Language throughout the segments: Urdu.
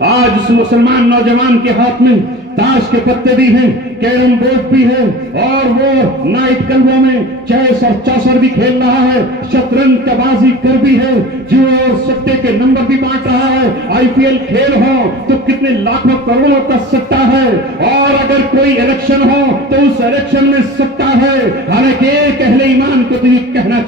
آج اس مسلمان نوجوان کے ہاتھ میں تاش کے پتے بھی ہیں، کیرم بورڈ بھی ہے، اور وہ نائٹ کلبوں میں چیس اور چوسر بھی کھیل رہا ہے، شطرنج کا بازی کر بھی ہے، جو اور سٹے کے نمبر بھی بانٹ رہا ہے۔ آئی پی ایل کھیل ہو تو کتنے لاکھوں کروڑوں کا سٹا ہے، اور اگر کوئی الیکشن ہو تو اس الیکشن میں سٹا ہے۔ حالانکہ ایک اہل ایمان کو تو یہ کہنا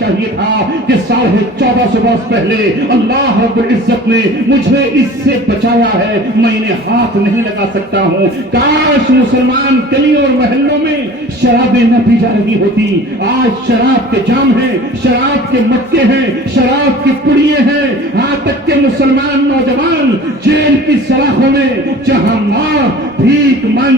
چاہیے تھا کہ 1450 برس پہلے اللہ رب العزت نے مجھے اس سے بچایا ہے، میں انہیں ہاتھ نہیں لگا سکتا ہوں۔ کاش مسلمان گلیوں اور محلوں میں شرابیں نہ پی جا رہی ہوتی۔ آج شراب کے جام ہیں، شراب کے مٹکے ہیں، شراب کی پڑیے ہیں، ہاں تک کہ مسلمان نوجوان جیل کی سلاخوں میں جہاں ماں بھیک مانگ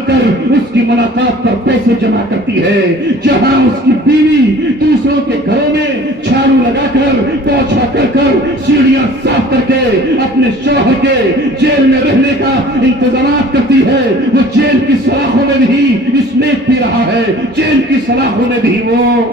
کر اس کی ملاقات پر پیسے جمع کرتی ہے، جہاں اس کی بیوی دوسروں کے گھروں میں جھاڑو لگا کر پوچھا کر کر سیڑھیاں صاف کر کے اپنے شوہر کے جیل میں رہنے کا انتظامات کرتی ہے، وہ جیل کی سلاخوں میں بھی اسمیک پی رہا ہے، جیل کی سلاخوں میں بھی وہ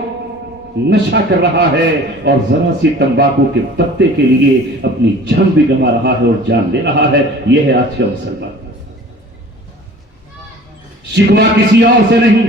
نشہ کر رہا ہے، اور ذرا سی تمباکو کے پتے کے لیے اپنی جان بھی گنوا رہا ہے اور جان لے رہا ہے۔ یہ ہے آج کا مسلمان۔ شکوہ کسی اور سے نہیں،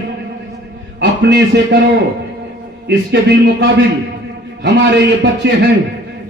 اپنے سے کرو۔ اس کے بالمقابل ہمارے یہ بچے ہیں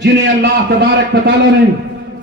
جنہیں اللہ تبارک و تعالیٰ نے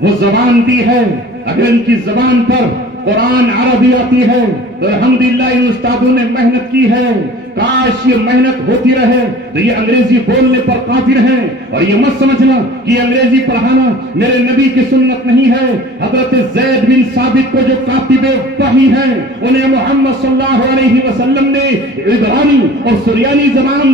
وہ زبان دی ہے، اگر ان کی زبان پر قرآن عربی آتی ہے تو الحمدللہ ان استادوں نے محنت کی ہے۔ کاش یہ محنت ہوتی رہے تو یہ انگریزی بولنے پر قادر ہیں، اور یہ مت سمجھنا کہ یہ انگریزی پڑھانا میرے نبی کی سنت نہیں ہے۔ حضرت زید بن ثابت کو جو کاتب وحی ہیں انہیں محمد صلی اللہ علیہ وسلم نے عبرانی اور سریانی زبان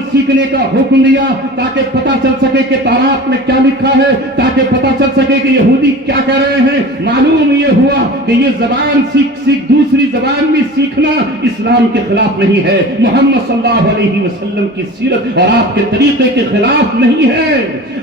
سیکھنے کا حکم دیا تاکہ پتہ چل سکے کہ تورات میں کیا لکھا ہے، تاکہ پتہ چل سکے کہ یہودی کیا کہہ رہے ہیں۔ معلوم یہ ہوا کہ یہ زبان سیکھ دوسری زبان بھی سیکھنا اسلام کے خلاف نہیں ہے، محمد صلی اللہ علیہ وسلم کی سیرت اور آپ کے طریقے کے خلاف نہیں ہے۔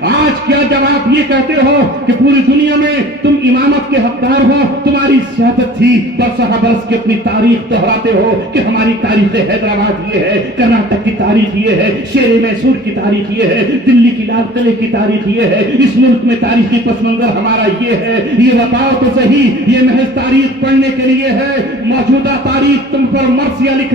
آج کیا جب آپ یہ کہتے ہو کہ پوری دنیا میں تم امامت کے حقدار ہو، تمہاری سیادت تھی، برسہ برس کی اپنی تاریخ دہراتے ہو کہ ہماری تاریخ حیدرآباد یہ ہے، کرناٹک کی تاریخ یہ ہے، شیر میسور کی تاریخ یہ ہے، دلی کی لال قلعے کی تاریخ یہ ہے، اس ملک میں تاریخی پس منظر ہمارا یہ ہے۔ یہ بتاؤ تو صحیح، یہ محض تاریخ پڑھنے کے لیے ہے؟ موجودہ تاریخ تم پر مرثیہ لکھ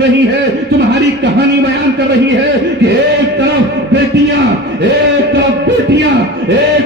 رہی ہے، تمہاری کہانی بیان کر رہی ہے کہ ایک طرف بیٹیاں، ایک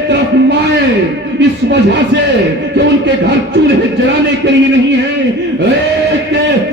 طرف مائیں، اس وجہ سے کہ ان کے گھر چولہے جلانے کے لیے نہیں ہے،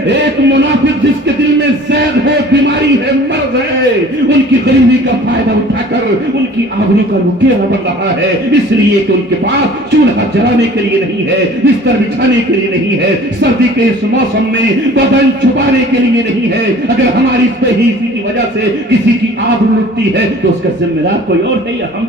ایک منافق جس کے دل میں زیغ ہے، بیماری ہے، مرض ہے، ان کی غریبی کا فائدہ اٹھا کر ان کی آبرو کا لٹیرا بن رہا ہے، اس لیے کہ ان کے پاس چولہا جلانے کے لیے نہیں ہے، بستر بچھانے کے لیے نہیں ہے، سردی کے اس موسم میں بدن چھپانے کے لیے نہیں ہے۔ اگر ہماری اس بے حیثی کی وجہ سے کسی کی آبرو لٹتی ہے تو اس کا ذمہ دار کوئی اور ہے یا ہم؟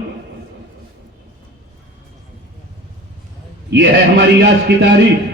یہ ہے ہماری آج کی تاریخ۔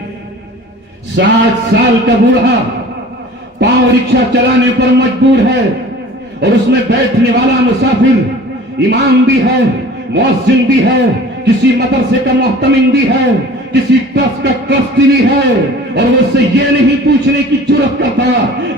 60 سال کا بوڑھا پاؤں رکشہ چلانے پر مجبور ہے، اور اس میں بیٹھنے والا مسافر امام بھی ہے، مؤذن بھی ہے، کسی مدرسے کا محتمم بھی ہے، کسی ٹرسٹ کا ٹرسٹی بھی ہے، اور وہ اس سے یہ نہیں پوچھنے کی جرات کرتا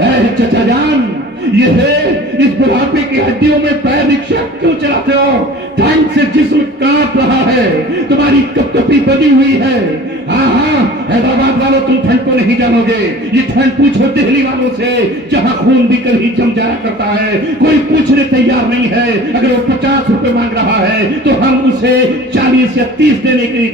اے چچا جان یہ ہے اس بڑھاپے کی ہڈیوں میں پیر رکشہ کیوں چلاتے ہو؟ ٹھنڈ سے جسم کانپ رہا ہے، تمہاری کپ کپی بنی ہوئی ہے۔ ہاں حیدرآباد والوں تم ٹھنڈ کو نہیں جانو گے، یہ ٹھنڈ پوچھو دہلی والوں سے جہاں خون بھی کل ہی جم جایا کرتا ہے۔ کوئی پوچھنے تیار نہیں ہے، اگر وہ 50 روپے مانگ رہا ہے تو ہم اسے 40 یا 30 دینے کے لیے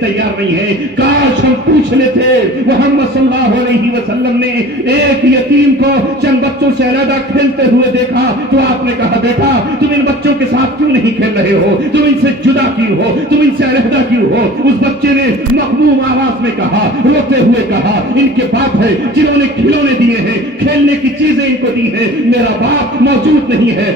تیار نہیں ہے۔ کاش ہم پوچھ لیتے۔ محمد صلی اللہ علیہ وسلم نے ایک یتیم کو چند بچوں سے علیحدہ کھیلتے ہوئے دیکھا تو آپ نے کہا بیٹا تم ان بچوں کے ساتھ کیوں نہیں کھیل رہے ہو، تم ان سے جدا کیوں ہو، تم ان سے علیحدہ کیوں ہو؟ اس بچے نے مغموم آواز میں کہا، روتے ہوئے کہا ان کے باپ ہے جنہوں نے کھلونے دیے ہیں، کھیلنے کی چیزیں ان کو دی ہیں، میرا باپ موجود نہیں ہے،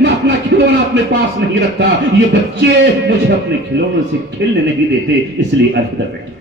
میں اپنا کھلونا اپنے پاس نہیں رکھتا، یہ بچے مجھے اپنے کھلونوں سے کھیلنے نہیں دیتے، اس لیے علیحدہ بیٹھے۔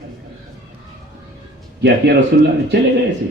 کیا کیا رسول اللہ نے؟ چلے گئے ایسے؟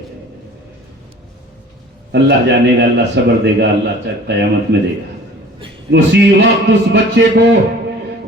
اللہ جانے گا، اللہ صبر دے گا، اللہ قیامت میں دے گا۔ اسی وقت اس بچے کو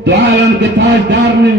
دو عالم کے تاجدار نے،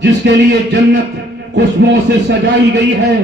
جس کے لیے جنت خوشبوؤں سے سجائی گئی ہے،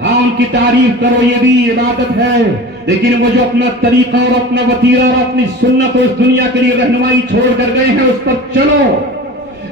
ہاں ان کی تعریف کرو، یہ بھی عبادت ہے، لیکن وہ جو اپنا طریقہ اور اپنا وتیرہ اور اپنی سنت اور اس دنیا کے لیے رہنمائی چھوڑ کر گئے ہیں اس پر چلو۔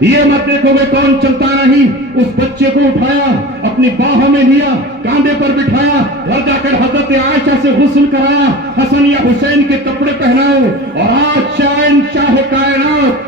یہ مت دیکھو کہ کون چلتا نہیں، اس بچے کو اٹھایا، اپنی باہوں میں لیا، کاندھے پر بٹھایا، گھر جا کر حضرت عائشہ سے غسل کرایا، حسن یا حسین کے کپڑے پہنائے، اور آج شاہ کائنات۔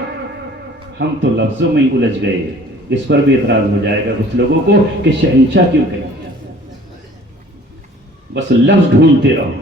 ہم تو لفظوں میں ہی الجھ گئے، اس پر بھی اعتراض ہو جائے گا کچھ لوگوں کو کہ شہنشاہ کیوں کہہ دیا، بس لفظ ڈھونڈتے رہو۔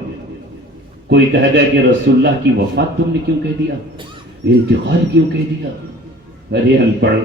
کوئی کہے گا کہ رسول اللہ کی وفات تم نے کیوں کہہ دیا، انتقال کیوں کہہ دیا؟ ارے ان پڑھ،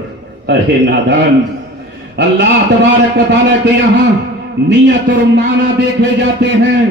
ارے نادان، اللہ تبارک و تعالیٰ کے یہاں نیت اور معنی دیکھے جاتے ہیں۔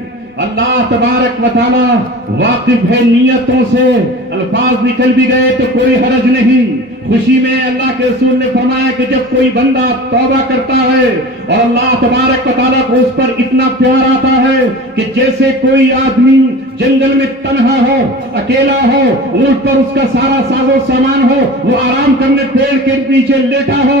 اللہ تبارک و تعالیٰ واقف ہے نیتوں سے، الفاظ نکل بھی گئے تو کوئی حرج نہیں۔ خوشی میں اللہ کے رسول نے فرمایا کہ جب کوئی بندہ توبہ کرتا ہے اور اللہ تبارک و تعالیٰ کو اس پر اتنا پیار آتا ہے کہ جیسے کوئی آدمی جنگل میں تنہا ہو، اکیلا ہو، اونٹ پر اس کا سارا ساز و سامان ہو، وہ آرام کرنے پیڑ کے نیچے لیٹا ہو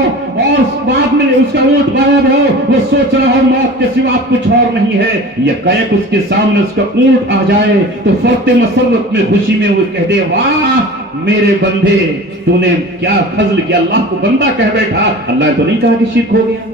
اور بعد میں اس کا اونٹ غائب ہو، وہ سوچ رہا ہو موت کے سوا کچھ اور نہیں ہے، یکایک اس کے سامنے اس کا اونٹ آ جائے تو فرط مسرت میں خوشی میں وہ کہہ دے واہ میرے بندے تو نے کیا فضل کیا، اللہ کو بندہ کہہ بیٹھا، اللہ نے تو نہیں کہا کہ شرک ہو گیا۔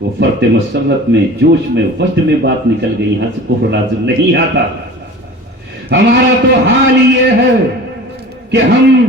وہ فرط مسرت میں، جوش میں، وجد میں بات نکل گئی، یہاں سے کفر لازم نہیں آتا۔ ہمارا تو حال یہ ہے کہ ہم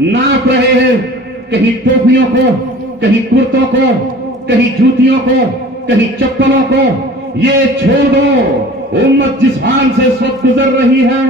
ناپ رہے ہیں، کہیں ٹوپیوں کو، کہیں کرتوں کو، کہیں جوتیوں کو، کہیں چپلوں کو، یہ چھوڑ دو۔ امت جس حال سے اس وقت گزر رہی ہے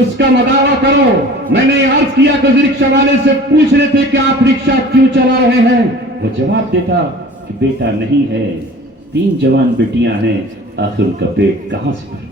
اس کا مداوع کرو۔ میں نے عرض کیا کہ رکشہ والے سے پوچھ رہے تھے کہ آپ رکشہ کیوں چلا رہے ہیں، وہ جواب دیتا کہ بیٹا نہیں ہے، 3 جوان بیٹیاں ہیں، آخر ان کا پیٹ کہاں سے بھرے؟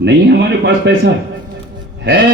نہیں ہمارے پاس پیسہ ہے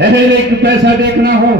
لیکن پیسہ دیکھنا ہو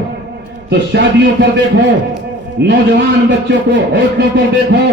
تو شادیوں پر دیکھو، نوجوان بچوں کو ہوٹلوں پر دیکھو،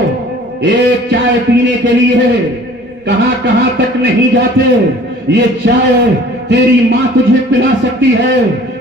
ایک چائے پینے کے لیے کہاں کہاں تک نہیں جاتے۔ یہ چائے تیری ماں تجھے پلا سکتی ہے،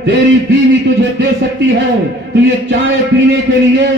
تیری بیوی تجھے دے سکتی ہے، تو یہ چائے پینے کے لیے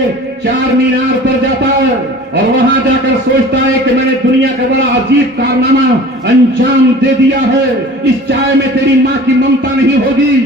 4 مینار پر جاتا ہے اور وہاں جا کر سوچتا ہے کہ میں نے دنیا کا بڑا عجیب کارنامہ انجام دے دیا ہے۔ اس چائے میں تیری ماں کی ممتا نہیں ہوگی،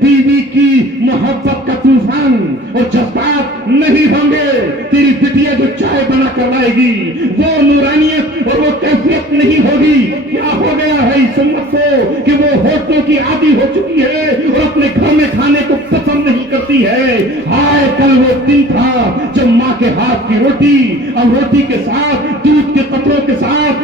بیوی کی محبت کا طوفان اور جذبات نہیں ہوں گے، تیری بٹیا جو چائے بنا کر لائے گی وہ نورانیت اور وہ کیفیت نہیں ہوگی۔ کیا ہو گیا ہے اس امت کو کہ وہ ہوٹلوں کی عادی ہو چکی ہے اور اپنے گھر میں کھانے کو پسند نہیں کرتی ہے۔ ہائے کل وہ دن تھا جب ماں کے ہاتھ کی روٹی اور روٹی کے ساتھ دودھ کے قطروں کے ساتھ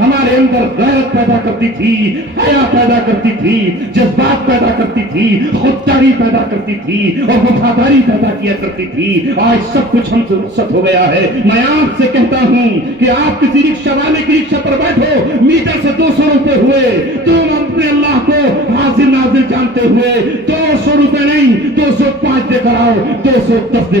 ہمارے اندر غیرت پیدا کرتی تھی، حیا پیدا کرتی تھی، جذبات پیدا کرتی تھی، خودداری پیدا کرتی تھی اور وفاداری پیدا کیا کرتی تھی۔ آج سب کچھ ہم سے رخصت ہو گیا ہے۔ میں آپ سے کہتا ہوں کہ آپ کسی رکشہ والے کی رکشہ پر بیٹھو، میٹر سے 200 روپے ہوئے، تم اپنے اللہ کو حاضر ناظر جانتے ہوئے 200 روپے نہیں 205 دے کر آؤ، 210 دے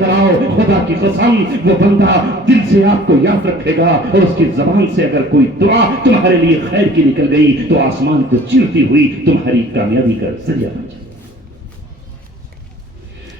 کر آؤ۔ خدا کی قسم وہ بندہ دل سے آپ کو یاد رکھے گا اور اس کی زبان سے اگر کوئی دعا تمہارے لیے خیر کی نکل گئی تو آسمان کو چیرتی ہوئی تمہاری کامیابی کا ذریعہ بن جائے۔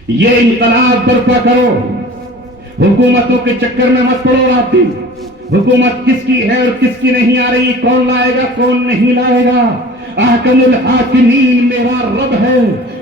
یہ انقلاب برپا کرو، حکومتوں کے چکر میں مت پڑو۔ آپ بھی حکومت کس کی ہے اور کس کی نہیں آ رہی، کون لائے گا کون نہیں لائے گا۔ احکم الحاکمین میرا رب ہے،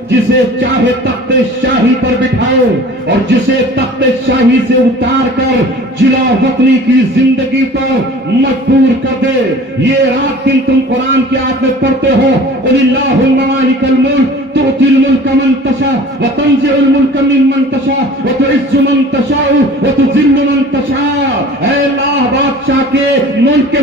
جسے چاہے تخت شاہی پر بٹھائے اور جسے تخت شاہی سے اتار کر جلا وطنی کی زندگی پر مجبور کر دے۔ یہ رات دن تم قرآن کی آیت میں پڑھتے ہو قل اللہم مالک الملک تؤتی الملک من تشاء وتنزع الملک ممن تشاء وتعز من تشاء وتذل من تشاء۔ اے اللہ بادشاہ کے ملک کے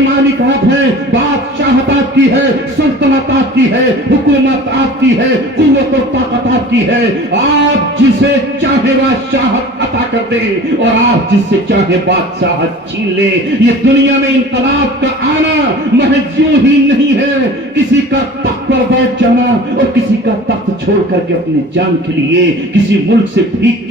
مالک آپ ہیں، بادشاہت آپ کی ہے، سلطنت آپ کی ہے، حکومت آپ کی ہے، قوت اور طاقت آپ کی ہے۔ آپ جسے چاہے بادشاہت عطا کر دے اور آپ جس سے چاہے بادشاہت چھین لے۔ یہ دنیا میں انقلاب کا آنا محض یوں ہی نہیں ہے، کسی کا تخت پر بیٹھ جانا اور کسی کا تخت چھوڑ کر کے اپنی جان کے لیے کسی ملک سے بھیک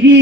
کی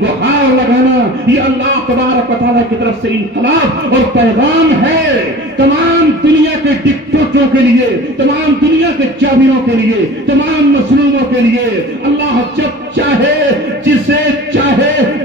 گہار لگانا، یہ اللہ تبارک و تعالیٰ کی طرف سے انقلاب اور پیغام ہے تمام دنیا کے ڈکٹیٹروں کے لیے، تمام دنیا کے جابروں کے لیے، تمام مظلوموں کے لیے۔ اللہ جب چاہے جسے چاہے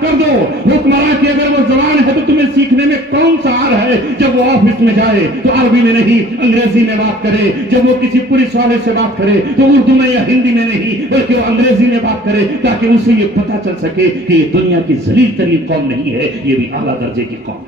کر دو. حکمراں کی اگر وہ زبان ہے تو تمہیں سیکھنے میں کون سا عار ہے؟ جب وہ آفس میں جائے تو عربی میں نہیں انگریزی میں بات کرے. جب وہ کسی پولیس والے سے بات کرے تو اردو میں یا ہندی میں نہیں بلکہ وہ انگریزی میں بات کرے، تاکہ اسے یہ پتہ چل سکے کہ یہ دنیا کی ذلیل ترین قوم نہیں ہے، یہ بھی اعلیٰ درجے کی قوم ہے.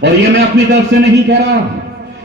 اور یہ میں اپنی طرف سے نہیں کہہ رہا.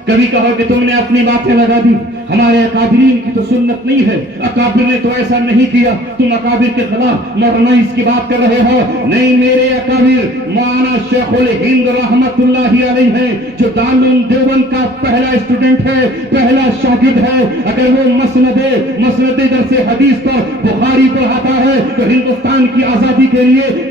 کبھی کہو کہ تم نے اپنی باتیں لگا دی. ہمارے اکابرین کی تو سنت نہیں ہے، اکابر نے تو ایسا نہیں کیا. تم اکابر کے خلاف ماڈرنائز کی بات کر رہے ہو. نہیں، میرے اکابر مولانا شیخ الہند رحمت اللہ علیہ ہیں، جو دارالعلوم دیوبند کا پہلا اسٹوڈنٹ ہے، پہلا شاگرد ہے. اگر وہ مسند درس حدیث پر بخاری پڑھاتا ہے تو ہندوستان کی آزادی کے لیے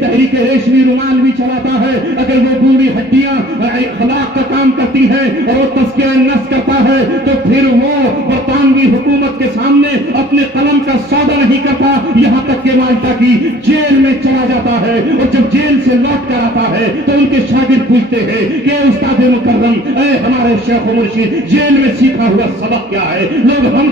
تحریک ریشمی رومال بھی چلاتا ہے. اگر وہ بوڑھی ہڈیاں اخلاق کا کام کرتی ہے اور وہ تزکیہ نفس کرتا ہے تو پھر وہ برطانوی حکومت کے سامنے اپنے قلم کا سودا نہیں کرتا، یہاں تک کہ مالٹا کی جیل میں چلا جاتا ہے. اور جب جیل سے لوٹ کر آتا ہے تو ان کے شاگرد پوچھتے ہیں کہ استاد مکرم، اے ہمارے شیخ و مرشد، جیل میں سیکھا ہوا سبق کیا ہے؟ لوگ ہم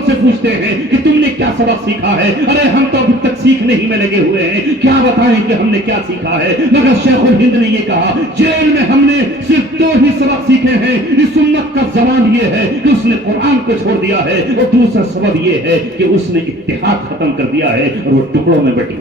سے پوچھتے ہیں کہ تم نے کیا سبق سیکھا ہے؟ ارے ہم تو اب تک سیکھنے ہی میں لگے ہوئے ہیں، کیا بتائیں کہ ہم نے کیا سیکھا ہے؟ مگر شیخ الہند نے یہ کہا، جیل میں ہم نے صرف 2 ہی سبق سیکھے ہیں. اس امت کا زوال یہ ہے کہ اس نے قرآن کو چھوڑ دیا ہے، اور دوسرا سبب یہ ہے کہ اس نے اتحاد ختم کر دیا ہے اور وہ ٹکڑوں میں بٹی.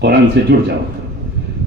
قرآن سے جڑ جاؤ،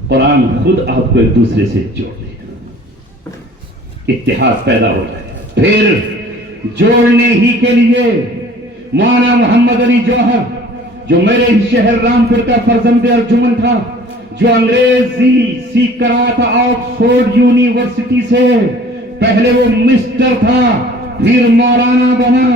قرآن خود آپ کو ایک دوسرے سے جوڑ دے گا، اتحاد پیدا ہو جائے. پھر جوڑنے ہی کے لیے مولانا محمد علی جوہر، جو میرے شہر رامپور کا فرزند ارجمن تھا، جو انگریزی سیکھ رہا تھا آکسفورڈ یونیورسٹی سے، پہلے وہ مسٹر تھا پھر مولانا بنا.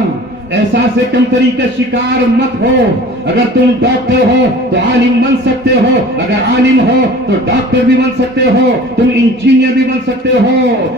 احساس کمتری کا شکار مت ہو. اگر تم ڈاکٹر ہو تو عالم بن سکتے ہو، اگر عالم ہو تو ڈاکٹر بھی بن سکتے ہو، تم انجینئر بھی بن سکتے ہو.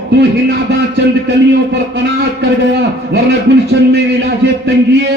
تو ہنادا چند کلیوں پر قناعت کر گیا، ورنہ گلشن میں علاج تنگیے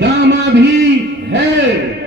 داما بھی ہے.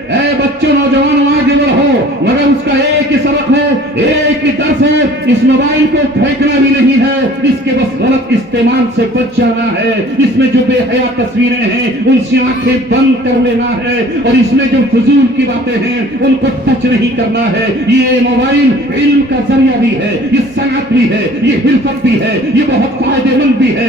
اے بچوں، نوجوانوں، آگے بڑھو، مگر اس کا ایک ہی سبق ہے، ایک ہی درس ہے. اس موبائل کو پھینکنا بھی نہیں ہے، اس کے بس غلط استعمال سے بچ جانا ہے. اس میں جو بے حیا تصویریں ہیں ان سے آنکھیں بند کر لینا ہے، اور اس میں جو فضول کی باتیں ہیں ان کو ٹچ نہیں کرنا ہے. یہ موبائل علم کا ذریعہ بھی ہے، یہ صنعت بھی ہے، یہ حرفت بھی ہے، یہ بہت فائدے مند بھی ہے،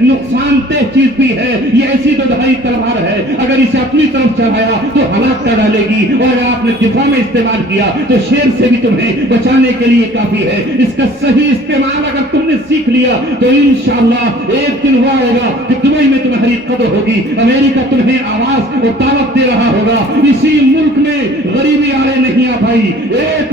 نقصان دہ چیز بھی ہے. یہ ایسی دودھائی تلوار ہے، اگر اسے اپنی طرف چلایا تو ہلاک کر ڈالے گی، اور اگر آپ نے دفاع میں استعمال کیا تو شیر سے بھی تمہیں بچانے کے لیے کافی ہے. اس کا صحیح استعمال اگر تم نے سیکھ لیا تو انشاءاللہ ایک دن وہ آئے گا کہ دبئی میں تمہاری قدر ہوگی، امریکہ تمہیں آواز اور دعوت دے رہا ہوگا. اسی ملک میں غریبی آڑے نہیں آ پائی. ایک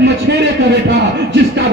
مچھیرے کا بیٹا جس کا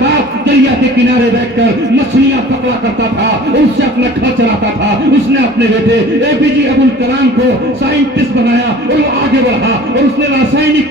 باپ دریا کے کنارے بیٹھ کر مچھلیاں پکڑا کرتا تھا، اس سے اپنا گھر چلاتا تھا، اس نے اپنے بیٹے اے پی جے عبد الکلام کو سائنٹسٹ بنایا اور وہ آگے بڑھا. اور اس نے رسائن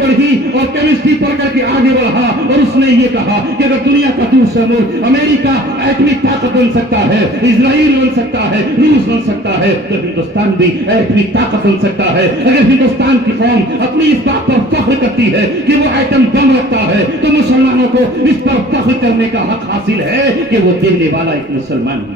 پڑھی اور کیمسٹری پڑھ کر کے آگے بڑھا، اور اس نے یہ کہا کہ اگر دنیا کا دوسرا ملک امریکہ ایٹمی طاقت بن سکتا ہے، اسرائیل بن سکتا ہے، روس بن سکتا ہے، تو ہندوستان بھی ایٹمی طاقت بن سکتا ہے. اگر ہندوستان کی قوم اپنی اس بات پر فخر کرتی ہے کہ وہ ایٹم بم رکھتا ہے تو مسلمانوں کو اس پر فخر کرنے کا حق حاصل ہے کہ وہ دینے والا ایک مسلمان ہی ہے.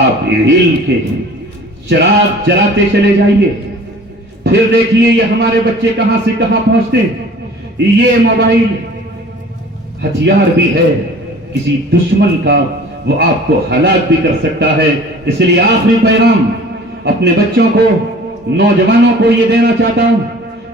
آپ علم کے چراغ جلاتے چلے جائیے، پھر دیکھیے یہ ہمارے بچے کہاں سے کہاں پہنچتے ہیں. یہ موبائل ہتھیار بھی ہے کسی دشمن کا، وہ آپ کو ہلاک بھی کر سکتا ہے. اس لیے آخری پیغام اپنے بچوں کو، نوجوانوں کو یہ دینا چاہتا ہوں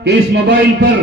کہ اس موبائل پر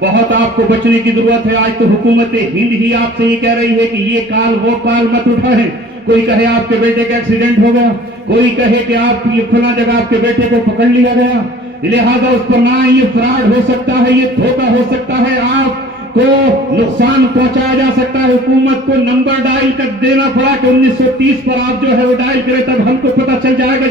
بہت آپ کو بچنے کی ضرورت ہے. آج تو حکومت ہند ہی آپ سے یہ کہہ رہی ہے کہ یہ کال وہ کال مت اٹھائیں. کوئی کہے آپ کے بیٹے کا ایکسیڈنٹ ہو گیا، کوئی کہے کہ آپ فلاں جگہ آپ کے بیٹے کو پکڑ لیا گیا، لہذا اس پر نہ یہ فراڈ ہو سکتا ہے، یہ دھوکہ ہو سکتا ہے، آپ کو نقصان پہنچایا جا سکتا ہے. حکومت کو نمبر ڈائل کر دینا پڑا کہ 1930 پر آپ جو ہے وہ ڈائل کرے، تب ہم کو پتہ چل جائے گا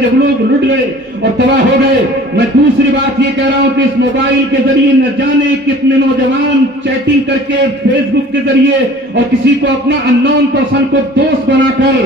جب لوگ لٹ گئے اور تباہ ہو گئے. میں دوسری بات یہ کہہ رہا ہوں کہ اس موبائل کے ذریعے نہ جانے کتنے نوجوان چیٹنگ کر کے فیس بک کے ذریعے اور کسی کو اپنا اننون پرسن کو دوست بنا کر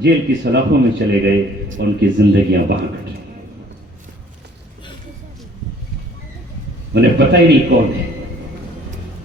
جیل کی سلاخوں میں چلے گئے اور ان کی زندگیاں وہاں کٹ رہی. انہیں پتہ ہی نہیں کون ہے.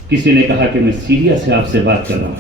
کسی نے کہا کہ میں سیریا سے آپ سے بات کر رہا ہوں.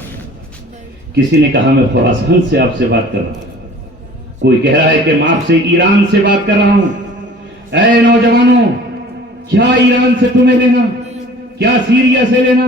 کسی نے کہا میں خراسان سے آپ سے بات کر رہا ہوں، کوئی کہہ رہا ہے کہ میں آپ سے ایران سے بات کر رہا ہوں۔ اے نوجوانوں، کیا ایران سے تمہیں لینا؟ کیا سیریا سے لینا؟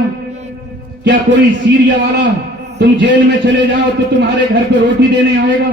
کیا کوئی سیریا والا تم جیل میں چلے جاؤ تو تمہارے گھر پہ روٹی دینے آئے گا؟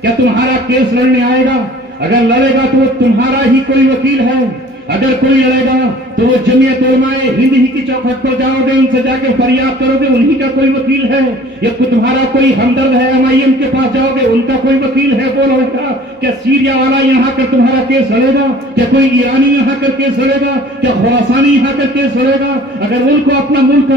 کیا تمہارا کیس لڑنے آئے گا؟ اگر لڑے گا تو وہ تمہارا ہی کوئی وکیل ہے، اگر کوئی لڑے گا تو وہ جمعیت علماء ہند ہی کی چوکھٹ پر جاؤ گے، ان سے جا کے فریاد کرو گے، انہی کا کوئی وکیل ہے۔ یا تمہارا کوئی ہمدرد ہے MIM کے پاس جاؤ گے، ان کا کوئی وکیل ہے، وہ لڑے گا۔ کیا سیریا والا یہاں کر تمہارا کیس لڑے گا؟ کیا کوئی ایرانی یہاں کر کیس لڑے گا؟ کیا خراسانی یہاں کر کیس لڑے گا؟ اگر ان کو اپنا ملک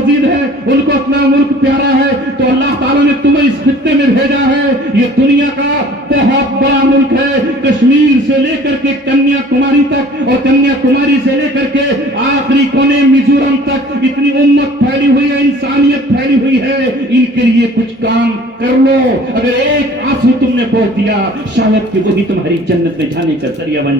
عزیز ہے، ان کو اپنا ملک پیارا ہے، تو اللہ تعالیٰ نے تمہیں اس خطے میں بھیجا ہے۔ یہ دنیا کا بہت بڑا ملک ہے، کشمیر سے لے کر کے کنیا کماری تک، اور کنیا کماری سے لے کر کے آخری کونے میزورم تک اتنی امت پھیلی ہوئی ہے، انسانیت پھیلی ہوئی ہے۔ ان کے لیے کچھ کام کر لو۔ اگر ایک آنسو تم نے بہہ دیا، شاید کہ وہی تمہاری جنت میں جانے کا ذریعہ بن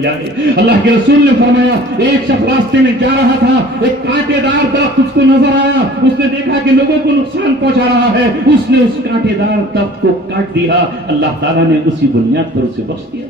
جائے۔ اللہ کے رسول نے فرمایا، ایک شخص راستے میں جا رہا تھا، ایک کانٹے دار درخت اس کو نظر آیا، اس نے دیکھا کہ لوگوں کو نقصان پہنچا رہا ہے، اس نے اس کانٹے دار درخت کو کاٹ دیا۔ اللہ تعالیٰ نے اسی بنیاد پر اسے بخش دیا۔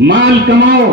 مال کماؤ،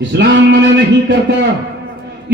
اسلام منع نہیں کرتا،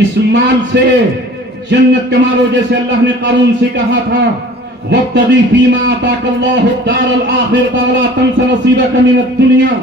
اس مال سے جنت کما لو، جیسے اللہ نے قارون سے کہا تھا، وَابْتَغِ فِيمَا آتَاكَ اللَّهُ الدَّارَ الْآخِرَةَ وَلَا تَنْسَ نَصِيبَكَ مِنَ الدُّنْيَا۔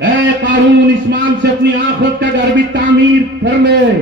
اے قارون، اس مال سے اپنی آخرت کا گھر بھی تعمیر کر لے،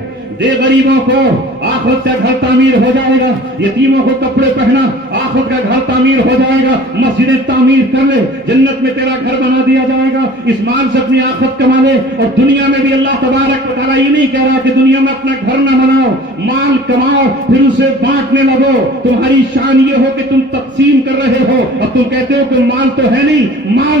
دے غریبوں کو، آخرت کا گھر تعمیر ہو جائے گا۔ یتیموں کو کپڑے پہنا، آخرت کا گھر تعمیر ہو جائے گا۔ مسجدیں تعمیر کر لے، جنت میں تیرا گھر بنا دیا جائے گا۔ اس مال سے اپنی آخرت کما لے، اور دنیا میں بھی اللہ تبارک و تعالیٰ یہ نہیں کہہ رہا کہ دنیا میں اپنا گھر نہ بناؤ، مال کماؤ پھر اسے بانٹنے لگو۔ تمہاری شان یہ ہو کہ تم تقسیم کر رہے ہو، اور تم کہتے ہو کہ مال تو ہے نہیں، مال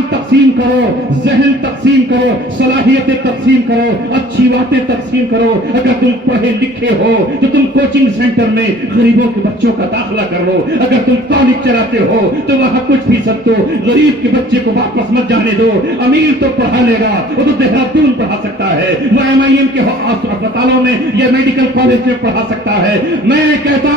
تقسیم کرو، ذہن تقسیم کرو، صلاحیتیں تقسیم کرو، اچھی باتیں تقسیم کرو۔ اگر تم پڑھے لکھے ہو تو تم کوچنگ سینٹر میں غریبوں کے بچوں کا داخلہ کر لو۔ اگر تم کالج چلاتے ہو تو وہاں کچھ فیصد تو غریب کے بچے کو واپس مت جانے دو۔ امیر تو پڑھا لے گا، وہ تو دہرادون پڑھا سکتا ہے، وہ MIM کے اسپتالوں میں یا میڈیکل کالج میں پڑھا سکتا ہے۔ میں کہتا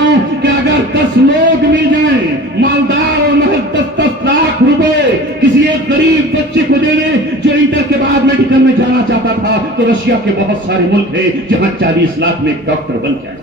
ہوں کہ اگر 10 لوگ مل جائیں مالدار اور محض 10 لاکھ روپے کسی ایک غریب بچے کو دے دیں جو انٹر کے بعد میڈیکل میں جانا چاہتا تھا، تو رشیا کے بہت سارے ملک ہیں جہاں 40 لاکھ میں ایک ڈاکٹر بن جائے۔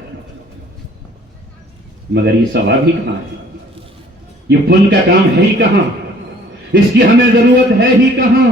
مگر یہ ثواب ہی کہاں ہے؟ یہ پن کا کام ہے ہی کہاں؟ اس کی ہمیں ضرورت ہے ہی کہاں؟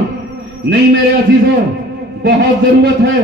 نہیں میرے عزیزوں، بہت ضرورت ہے۔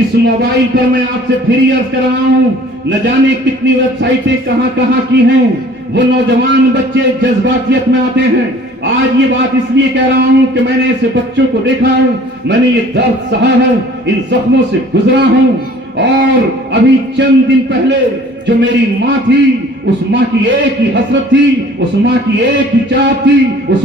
اس موبائل پر میں آپ سے پھر عرض کر رہا ہوں، نہ جانے کتنی ویب سائٹیں کہاں کہاں کی ہیں۔ وہ نوجوان بچے جذباتیت میں آتے ہیں۔ آج یہ بات اس لیے کہہ رہا ہوں کہ میں نے ایسے بچوں کو دیکھا ہے، میں نے یہ درد سہا ہے، ان زخموں سے گزرا ہوں۔ اور ابھی چند دن پہلے جو میری ماں تھی، اس ماں کی ایک ہی حسرت تھی، اس ماں کی ایک ہی چاہت تھی، اس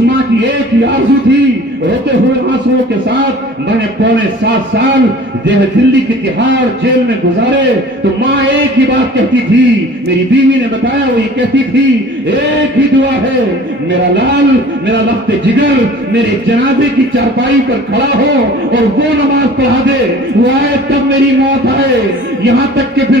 ماں کی ایک ہی آرزو تھی۔ روتے ہوئے آنسوؤں کے ساتھ میں نے 7.25 سال دلی کی تہاڑ جیل میں گزارے، تو ماں ایک ہی بات کہتی تھی، میری بیوی نے بتایا، وہ یہ کہتی تھی، ایک ہی دعا ہے، میرا لال، میرا لخت جگر میرے جنازے کی چارپائی پر کھڑا ہو اور وہ نماز پڑھا دے، وہ آئے تب میری موت آئے۔ یہاں تک کہ پھر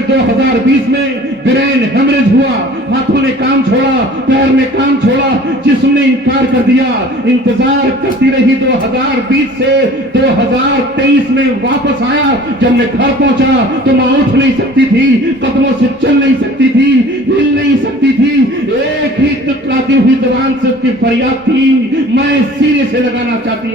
2020 میں برین ہیمریج ہوا، ہاتھوں نے کام چھوڑا، پیر نے کام چھوڑا، جسم نے انکار کر دیا۔ انتظار کرتی رہی 2020 سے 2023 میں واپس آیا۔ جب میں گھر پہنچا تو ماں اٹھ نہیں سکتی تھی، قدموں سے چل نہیں سکتی تھی، ہل نہیں سکتی تھی، ایک ہی تتلاتی ہوئی زبان سے اس کی فریاد تھی، میں سینے سے لگانا چاہتی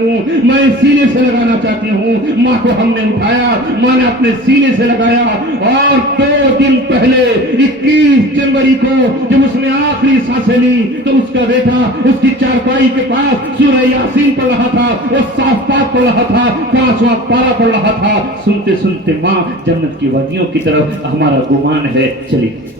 ہوں، میں سینے سے لگانا چاہتی ہوں۔ ماں کو ہم نے اٹھایا، ماں نے اپنے سینے سے لگایا، اور 2 دن پہلے 21 جنوری کو جب اس نے آخری سانسیں لی تو اس کا بیٹا اس کی چارپائی کے پاس سورہ یاسین پڑھ رہا تھا، وہ صافات پڑھ رہا تھا، 5واں پارہ پڑھ رہا تھا۔ سنتے سنتے ماں جنت کی وادیوں کی طرف ہمارا گمان ہے چلی گئی۔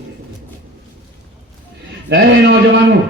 نوجوانوں،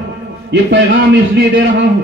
یہ پیغام اس لیے دے رہا ہوں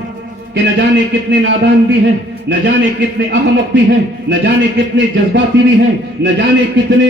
کہ نہ جانے کتنے نادان بھی ہیں نہ جانے کتنے احمق بھی ہیں، نہ جانے کتنے جذباتی بھی ہیں، نہ جانے کتنے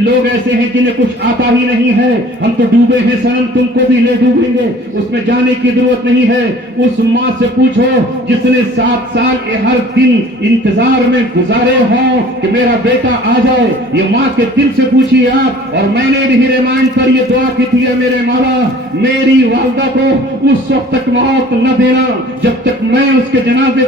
لوگ ایسے ہیں جنہیں کچھ آتا ہی نہیں ہے. ہم تو ڈوبے ہیں صنم، تم کو بھی لے ڈوبیں گے، اس میں جانے کی ضرورت نہیں ہے. اس ماں سے پوچھو جس نے 7 سال ہر دن انتظار میں گزارے ہوں کہ میرا بیٹا آ جائے. یہ ماں کے دل سے پوچھیے آپ. اور میں نے بھی ریمائنڈ پر یہ دعا کی تھی، میرے مولا میری والدہ کو اس وقت تک موت نہ دینا جب تک میں اس کے جنازے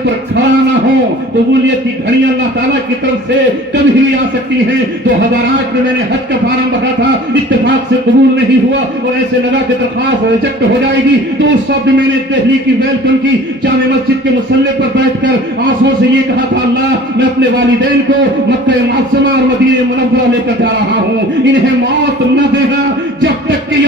پر کھڑا نہ ہوں. قبولیت کی گھڑیاں اللہ تعالیٰ کی طرف سے کبھی بھی آ سکتی ہیں. 2008 میں نے حج کا فارم بھرا تھا، اتفاق سے قبول نہیں ہوا اور ایسے لگا کہ درخواست ریجیکٹ ہو جائے گی. تو اس وقت میں نے دہلی کی ویلکم کی، جامع مسجد کے مصلی پر بیٹھ کر آنسوں سے یہ کہا تھا، اللہ میں اپنے والدین کو مکہ معظمہ اور مدینہ منورہ لے کر جا رہا ہوں، انہیں موت نہ دینا جب تک کہ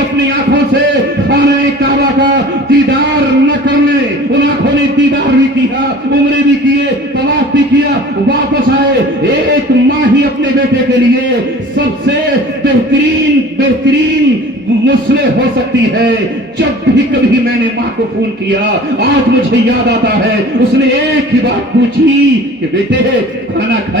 اپنی آنکھوں سے خانہ کعبہ کا دیدار نہ کر لیں. ان آنکھوں نے دیدار بھی کیا، عمرے بھی کیے، طواف بھی کیا، واپس آئے. ایک ماں ہی اپنے بیٹے کے لیے سب سے بہترین مسلح ہو سکتی ہے. جب بھی کبھی میں نے ماں کو فون کیا، آج مجھے یاد آتا ہے، اس نے ایک ہی بات پوچھی کہ بیٹے کھانا کھا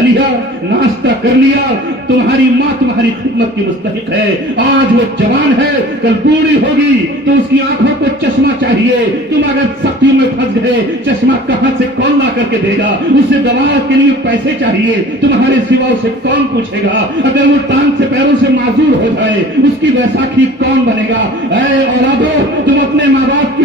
لیا، ناشتہ کر لیا، تمہاری ماں تمہاری خدمت کی مستحق ہے. آج وہ جوان ہے، کل بوڑھی ہوگی تو اس کی آنکھوں کو چشمہ چاہیے. تم اگر سختی میں پھنس گئے، چشمہ کہاں سے کون لا کر کے دے گا؟ اسے دوا کے لیے پیسے چاہیے، تمہارے سوا اسے کون پوچھے گا؟ اگر وہ ٹانگ سے پیروں سے معذور ہو جائے، اس کی بیساکھی کون بنے گا؟ اے اولادو، تم اپنے ماں باپ کی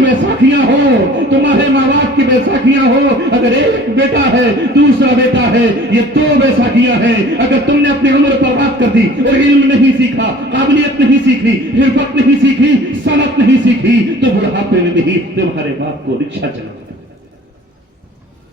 بیساکھیاں ہو، تمہارے ماں باپ کی بیساکھیاں ہو. اگر ایک بیٹا ہے، دوسرا بیٹا ہے، یہ 2 بیساکھیاں ہیں. اگر تم نے اپنی عمر پر بات کر دی اور علم نہیں سیکھا، قابلیت نہیں سیکھی، حرفت نہیں سیکھی، صنعت نہیں سیکھی، تو بڑھاپے میں بھی تمہارے باپ کو رکشہ چلانا.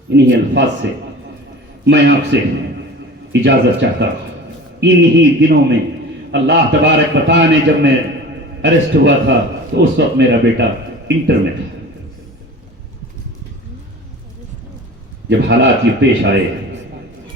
انہی الفاظ سے میں آپ سے اجازت چاہتا ہوں. انہی دنوں میں اللہ تبارک و تعالیٰ نے جب میں اریسٹ ہوا تھا تو اس وقت میرا بیٹا انٹر میں تھا. جب حالات یہ پیش آئے،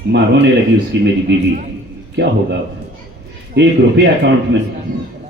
ماں رونے لگی اس کی، میری بیوی، کیا ہوگا؟ 1 روپیہ اکاؤنٹ میں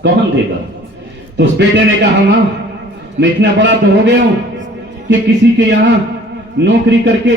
کون دے گا؟ تو اس بیٹے نے کہا، ماں میں اتنا بڑا تو ہو گیا ہوں کہ کسی کے یہاں نوکری کر کے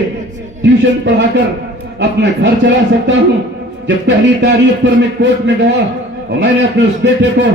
ٹیوشن پڑھا کر اپنا گھر چلا سکتا ہوں. جب پہلی تاریخ پر میں کورٹ میں گیا اور میں نے اپنے اس بیٹے کو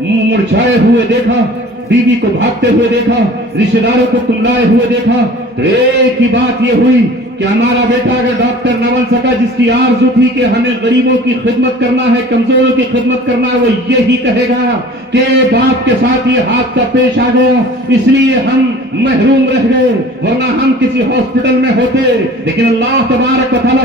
مرجھائے ہوئے دیکھا، بیوی کو بھاگتے ہوئے دیکھا، رشتہ داروں کو کملائے ہوئے دیکھا، تو ایک ہی بات یہ ہوئی کہ ہمارا بیٹا اگر ڈاکٹر نہ بن سکا، جس کی آرزو تھی کہ ہمیں غریبوں کی خدمت کرنا ہے، کمزوروں کی خدمت کرنا ہے، وہ یہی کہے گا کہ باپ کے ساتھ یہ حادثہ پیش آ گیا اس لیے ہم محروم رہ گئے، ورنہ ہم کسی ہاسپٹل میں ہوتے. لیکن اللہ تبارک و تعالیٰ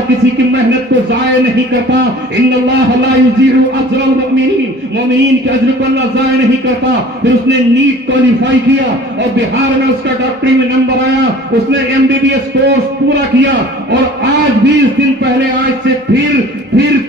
کسی کی محنت کو ضائع نہیں کرتا. ان اللہ لا یضیع اجر المؤمنین، مومنین کے اجر کو اللہ ضائع نہیں کرتا. پھر اس نے نیٹ کوالیفائی کیا اور بہار میں اس کا ڈاکٹری میں نمبر آیا، اس نے MBBS کورس پورا کیا اور آج 20 دن پہلے آج سے پھر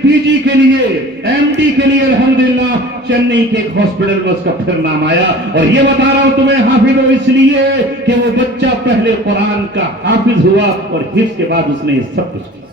PG کے لیے، MD کے لیے الحمدللہ چنئی کے ایک ہاسپٹل میں اس کا پھر نام آیا. اور یہ بتا رہا ہوں تمہیں حافظ ہو اس لیے کہ وہ بچہ پہلے قرآن کا حافظ ہوا اور حفظ کے بعد اس نے یہ سب کچھ کیا.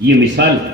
یہ مثال ہے،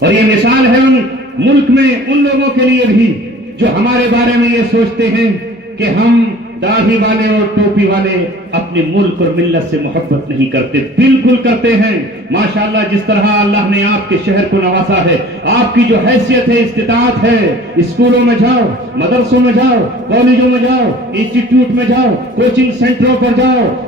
اور یہ مثال ہے ان ملک میں ان لوگوں کے لیے بھی جو ہمارے بارے میں یہ سوچتے ہیں کہ ہم داڑھی والے اور ٹوپی والے اپنے ملک اور ملت سے محبت نہیں کرتے. بالکل کرتے ہیں. ماشاءاللہ جس طرح اللہ نے آپ کے شہر کو نوازا ہے، آپ کی جو حیثیت ہے، استطاعت ہے، اسکولوں میں جاؤ، مدرسوں میں جاؤ، کالجوں میں جاؤ، انسٹیٹیوٹ میں جاؤ، کوچنگ سینٹروں پر جاؤ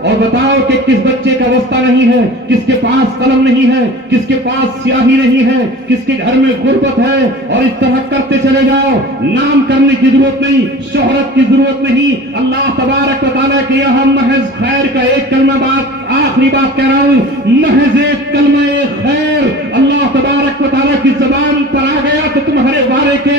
اور بتاؤ کہ کس بچے کا واسطہ نہیں ہے، کس کے پاس قلم نہیں ہے، کس کے پاس سیاہی نہیں ہے، کس کے گھر میں غربت ہے، اور اس طرح کرتے چلے جاؤ. نام کرنے کی ضرورت نہیں، شہرت کی ضرورت نہیں. اللہ تبارک و تعالیٰ کے یہاں محض خیر کا ایک کلمہ، بات آخری بات کہہ رہا ہوں، محض ایک کلمہ خیر اللہ تبارک و تعالیٰ کی زبان پر آ گیا تو تمہارے وعدے کے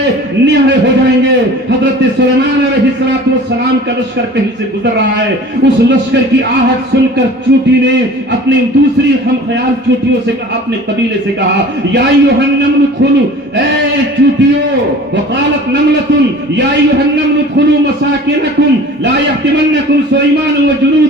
نیارے ہو جائیں گے. حضرت سلیمان علیہ السلام کا لشکر کہیں سے گزر رہا ہے. اس لشکر کی آہٹ سن کر چونٹی نے اپنی دوسری ہم خیال چونٹیوں سے کہا، اپنے قبیلے سے کہا، یا ایھا النمل ادخلوا، اے چونٹیوں، وقالت نملۃ یا ایھا النمل ادخلوا مساکنکم لا یحطمنکم سلیمان وجنودہ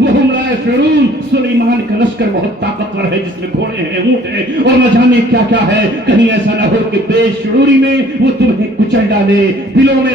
وہم لا یشعرون. سلیمان کا لشکر بہت طاقتور ہے، جس میں گھوڑے ہیں، اونٹ ہیں اور نہ جانے کیا کیا ہے. کہیں ایسا نہ ہو کہ بے شعوری میں وہ تمہیں کچل ڈالے، دلوں میں